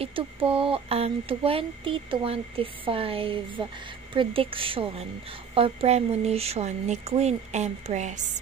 Ito po ang 2025 prediction or premonition ni Queen Empress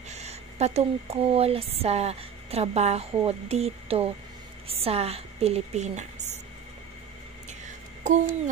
patungkol sa trabaho dito sa Pilipinas. Kung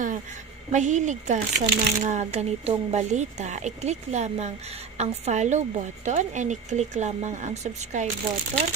mahilig ka sa mga ganitong balita, i-click lamang ang follow button and i-click lamang ang subscribe button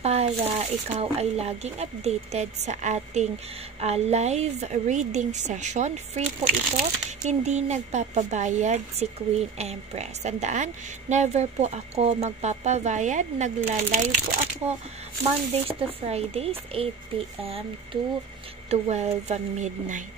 para ikaw ay laging updated sa ating live reading session. Free po ito, hindi nagpapabayad si Queen Empress. Tandaan, never po ako magpapabayad. Nagla-live po ako Mondays to Fridays, 8 p.m. to 12 midnight.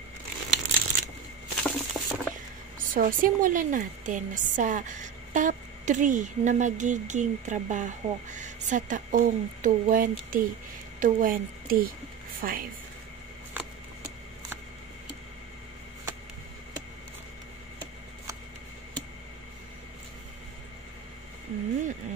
So, simulan natin sa top 3 na magiging trabaho sa taong 2025.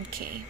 Okay.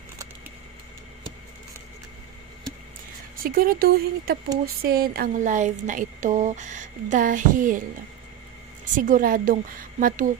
Siguraduhin tapusin ang live na ito dahil siguradong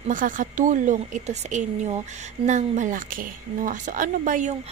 makakatulong ito sa inyo ng malaki, no? So ano ba yung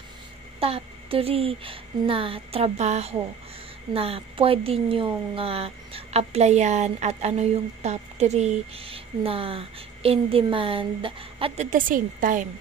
top 3 na trabaho na pwede nyong applyan at ano yung top 3 na in demand at the same time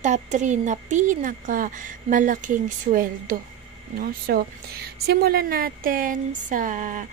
top 3 na pinaka malaking sweldo, no? So simulan natin sa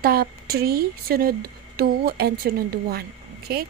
top 3, sunod 2 and sunod 1. Okay?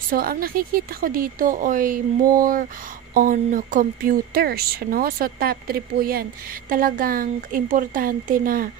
So, ang nakikita ko dito ay more on computers, no? So, top 3 po yan. Talagang importante na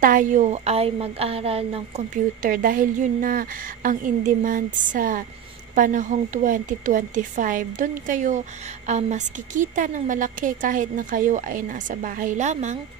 tayo ay mag-aral ng computer dahil yun na ang in-demand sa panahong 2025. Doon kayo mas kikita ng malaki kahit na kayo ay nasa bahay lamang,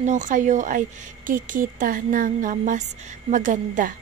no? Kayo ay kikita ng mas maganda.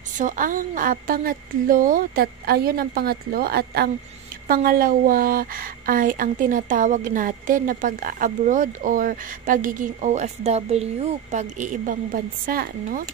So, ang pangatlo, ayun ang pangatlo, at ang pangalawa ay ang tinatawag natin na pag-abroad or pagiging OFW, pag-iibang bansa, no?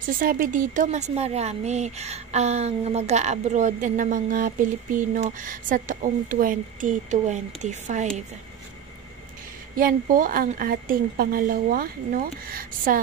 So, sabi dito, mas marami ang mag-a-abroad na mga Pilipino sa taong 2025. Yan po ang ating pangalawa, no? Sa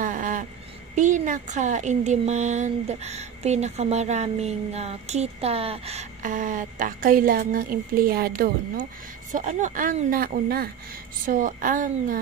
pinaka-in-demand, pinaka-maraming kita at kailangang empleyado, no? So, ano ang nauna? So, ang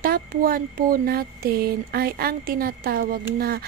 top 1 po natin ay ang tinatawag na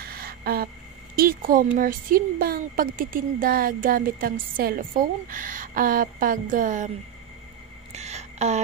e-commerce. Yun bang pagtitinda gamit ang cellphone,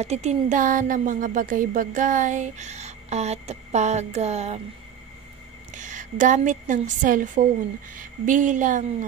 titinda ng mga bagay-bagay at gamit ng cellphone bilang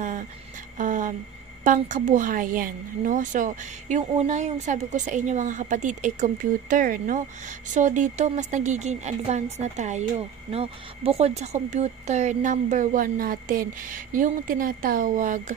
pangkabuhayan, no? So, yung una, yung sabi ko sa inyo mga kapatid, ay computer, no? So, dito mas nagiging advanced na tayo, no? Bukod sa computer, number 1 natin, yung tinatawag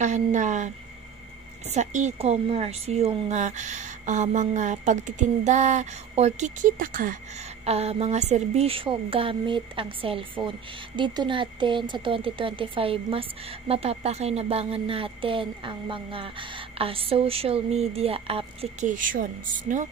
na sa e-commerce, yung mga pagtitinda or kikita ka mga serbisyo gamit ang cellphone. Dito natin sa 2025 mas mapapakinabangan natin ang mga social media applications, no?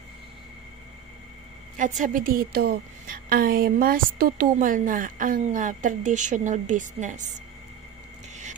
At sabi dito ay mas tutumal na ang traditional business.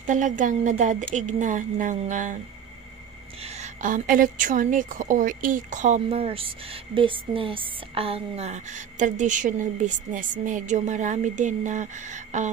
Talagang nadadaig na ng electronic or e-commerce business ang traditional business. Medyo marami din na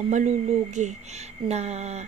malulugi na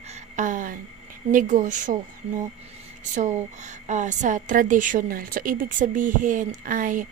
negosyo, no? So, sa traditional. So, ibig sabihin ay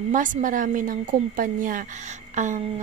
mas marami ng kumpanya ang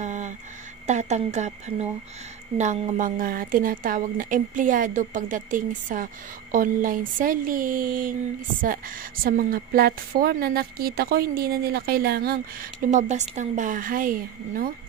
tatanggap, no, ng mga tinatawag na empleyado pagdating sa online selling, sa mga platform na nakita ko hindi na nila kailangang lumabas ng bahay, no?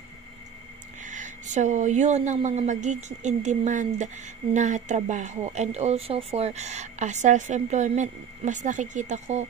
So, yun ang mga magiging in-demand na trabaho. And also for self-employment, mas nakikita ko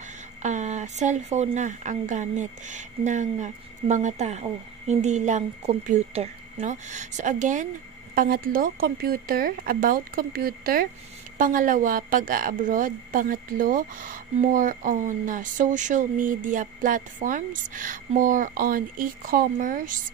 cellphone na ang gamit ng mga tao, hindi lang computer, no? So again, pangatlo, computer, about computer. Pangalawa, pag-abroad. Pangatlo, more on social media platforms, more on e-commerce,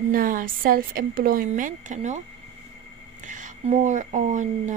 na self-employment, ano? More on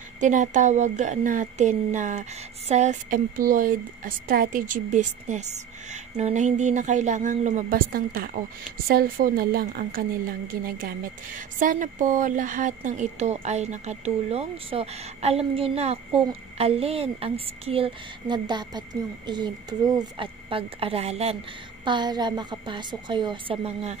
tinatawag natin na self-employed strategy business, no, na hindi na kailangang lumabas ng tao, cellphone na lang ang kanilang ginagamit. Sana po lahat ng ito ay nakatulong. So alam nyo na kung alin ang skill na dapat nyong i-improve at pag-aralan para makapasok kayo sa mga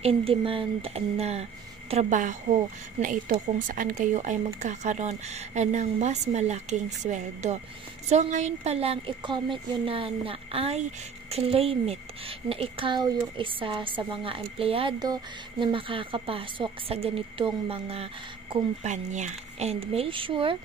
in-demand na trabaho na ito, kung saan kayo ay magkakaroon ng mas malaking sweldo. So ngayon pa lang, i-comment nyo na I claim it, na ikaw yung isa sa mga empleyado na makakapasok sa ganitong mga kumpanya. And make sure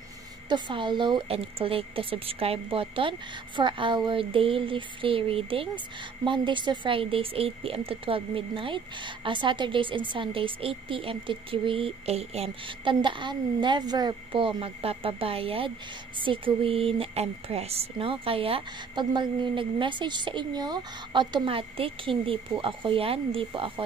to follow and click the subscribe button for our daily free readings, Mondays to Fridays 8 p.m. to 12 midnight, Saturdays and Sundays 8 p.m. to 3 a.m. Tandaan, never po magpapabayad si Queen Empress, no? Kaya pag nag-message sa inyo, automatic, hindi po ako yan, hindi po ako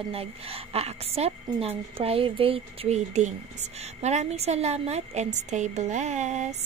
nag-accept ng private readings. Maraming salamat and stay blessed.